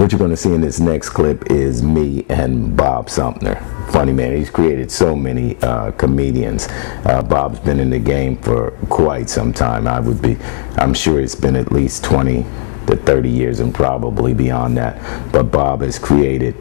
What you're going to see in this next clip is me and Bob Sumner. Funny man, he's created so many comedians. Bob's been in the game for quite some time. I'm sure it's been at least 20 to 30 years and probably beyond that. But Bob has created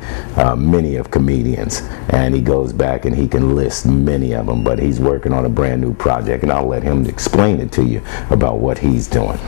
many of comedians, and he goes back and he can list many of them, but he's working on a brand new project, and I'll let him explain it to you about what he's doing.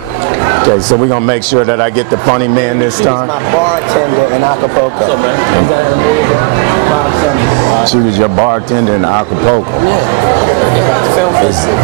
Okay, so we're gonna make sure that I get the funny man this time. She's my bartender in Acapulco. What's up, man? Bob Sumner. She was your bartender in Acapulco. Yeah.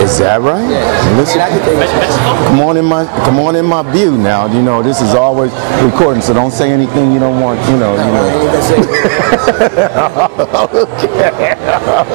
Is that right? Yeah. Listen, come on in my view now. You know, this is always recording, so don't say anything you don't want. You know.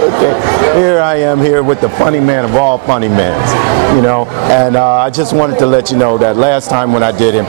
Okay. Here I am here with the funny man of all funny mans. You know, and I just wanted to let you know that last time when I did him,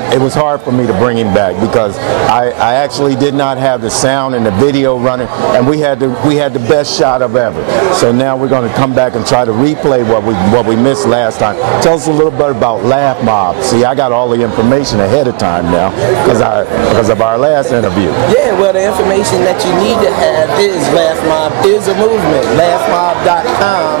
it was hard for me to bring him back because I actually did not have the sound and the video running, and we had the best shot of ever. So now we're going to come back and try to replay what we missed last time. Tell us a little bit about Laugh Mob. See, I got all the information ahead of time now because of our last interview. Yeah, well, the information that you need to have is Laugh Mob is a movement. LaughMob.com.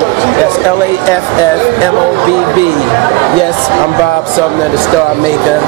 That's LAFFMOBB. Yes, I'm Bob Sumner, the star maker.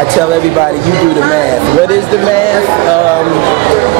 I tell everybody, you do the math. What is the math?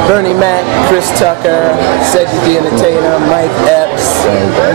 Bernie Mac, Chris Tucker, Cedric the Entertainer, Mike Epps,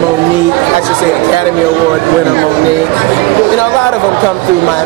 Monique, I should say Academy Award winner Monique. You know, a lot of them come through my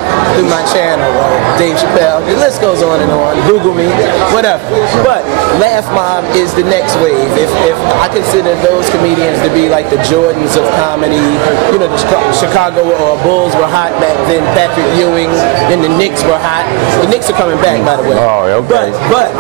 channel. Dave Chappelle, the list goes on and on. Google me, whatever. But Laugh Mob is the next wave. If I consider those comedians to be like the Jordans of comedy, you know, the Chicago Bulls were hot back then. Patrick Ewing and the Knicks were hot. The Knicks are coming back, by the way. Oh, okay. But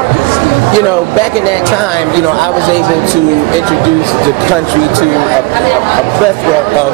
you know, back in that time, you know, I was able to introduce the country to a plethora of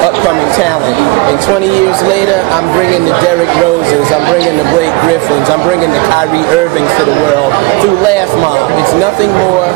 upcoming talent. And 20 years later, I'm bringing the Derrick Roses, I'm bringing the Blake Griffins, I'm bringing the Kyrie Irvings to the world through Laugh Mob. It's nothing more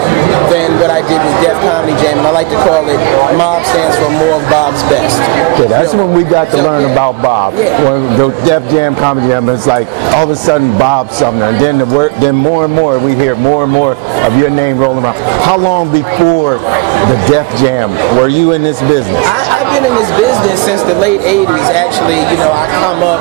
than what I did with Def Comedy Jam, and I like to call it MOB stands for More of Bob's Best. Yeah, that's when we got to learn about Bob. Yeah. When the Def Jam Comedy Jam, it's like all of a sudden Bob Sumner, and then more and more we hear more and more of your name rolling around. How long before the Def Jam were you in this business? I've been in this business since the late 80s. Actually, you know, I come up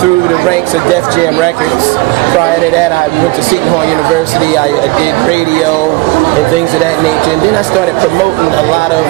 through the ranks of Def Jam Records. Prior to that, I went to Seton Hall University. I did radio and things of that nature. And then I started promoting a lot of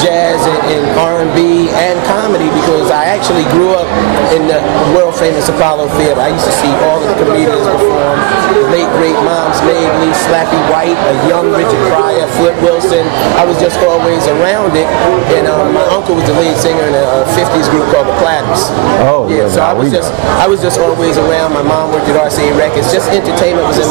jazz and R&B and comedy because I actually grew up in the world-famous Apollo Theater. I used to see all of the comedians perform. The late, great Moms Mabley, Slappy White, a young Richard Pryor, Flip Wilson. I was just always around it. And my uncle was the lead singer in a 50s group called the Platters. Oh, yeah. So I was just always around. My mom worked at RCA Records. Just entertainment was in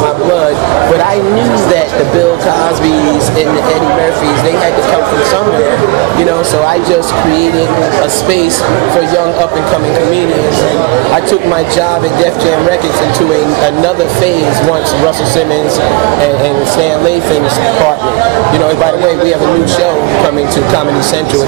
my blood. But I knew that the Bill Cosbys and the Eddie Murphys, they had to come from somewhere, you know. So I just created a space for young up-and-coming comedians. And I took my job at Def Jam Records into another phase once Russell Simmons and Stan Lathan partnered. You know, and by the way, we have a new show coming to Comedy Central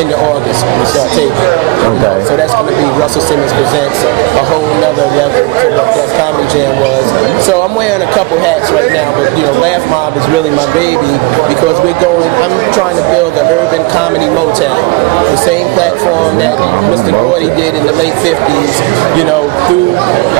in August. We start taping. Okay. So that's going to be Russell Simmons Presents, a whole nother level to what Def Comedy Jam was. So I'm wearing a couple hats right now, but you know, Laugh Mob is really my baby because I'm trying to build the urban comedy Motown. The same platform that Mr. Gordy did in the late 50s, you know,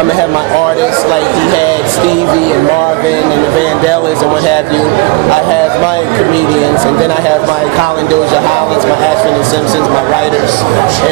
I'm going to have my artists like he had Stevie and Marvin and the Vandellas and what have you. I have my comedians, and then I have my Colin Dozier Hollands, my Ashton and Simpsons, my writers,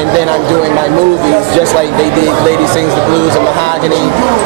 and then I'm doing my movies just like they did Lady Sings the Blues and Mahogany.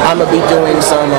I'm going to be doing some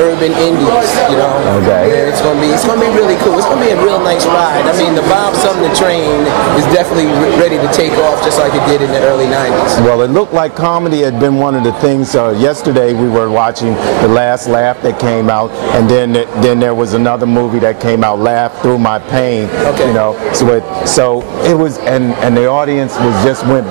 urban indies, you know. Okay. Yeah, it's gonna be really cool. It's gonna be a real nice ride. I mean, the Bob Sumner train is definitely ready to take off, just like it did in the early 90s. Well, it looked like comedy had been one of the things. Yesterday we were watching The Last Laugh that came out, and then there was another movie that came out, Laugh Through My Pain. Okay. You know, so it was, and the audience just went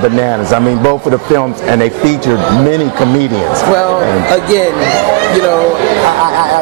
bananas. I mean, both of the films, and they featured many comedians. Well, again, you know,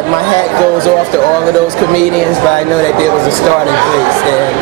my hat goes off to all of those comedians, but I know that there was a starting place, and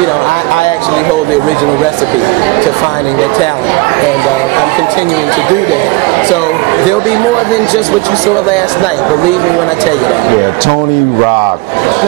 you know, I actually hold the original recipe to finding their talent, and I'm continuing to do that. So there'll be more than just what you saw last night. Believe me when I tell you that. Yeah, Tony Rock,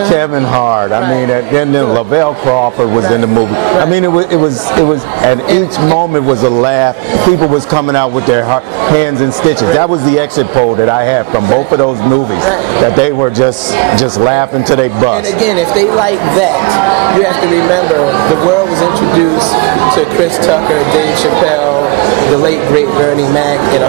Kevin Hart. I mean, and then Lavelle Crawford was in the movie. I mean, it was, and each moment was a laugh. People was coming out with their hands in stitches. That was the exit poll that I had from both of those movies. That they were just laughing till they bust. And again, if they like that, you have to remember the world was introduced to Chris Tucker, Dave Chappelle, the late great Bernie Mac, and a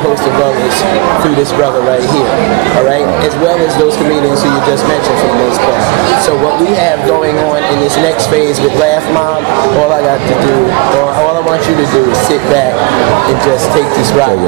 host of others through this brother right here, all right? As well as those comedians who you just mentioned for the most part. So what we have going on in this next phase with Laugh Mob, all I got to do, or all I want you to do is sit back and just take this ride.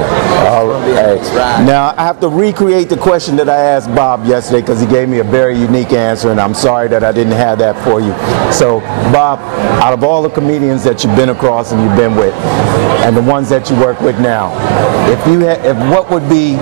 Now, I have to recreate the question that I asked Bob yesterday because he gave me a very unique answer, and I'm sorry that I didn't have that for you. So, Bob, out of all the comedians that you've been across and you've been with, and the ones that you work with now, what would be,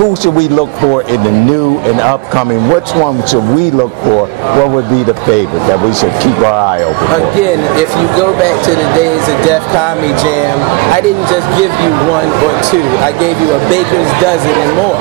who should we look for in the new and upcoming? Which one should we look for? What would be the favorite that we should keep our eye open for? Again, if you go back to the days of Def Comedy Jam, I didn't just give you one or two. I gave you a baker's dozen and more.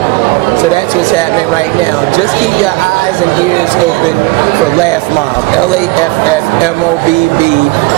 So that's what's happening right now. Just keep your eyes and ears open for Laugh Mob, LAFFMOBB,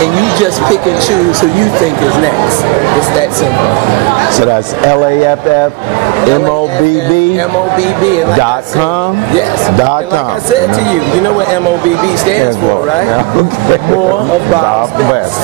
and you just pick and choose who you think is next. It's that simple. So that's LAFFMOBB.com? Yes. .com. Like I said to you, you know what MOBB stands for, right? Okay. More of Bob's Best.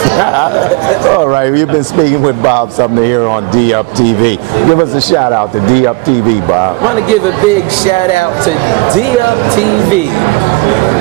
All right, we've been speaking with Bob Sumner here on D-Up TV. Give us a shout out to D-Up TV, Bob. I want to give a big shout out to D-Up TV.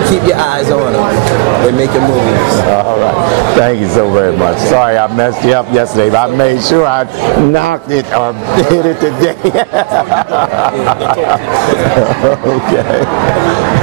Keep your eyes on them. They're making movies. All right. Thank you so very much. Sorry I messed you up yesterday, but I made sure I knocked it or hit it today. Okay.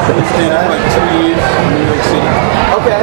I spent like 2 years in New York City. Okay.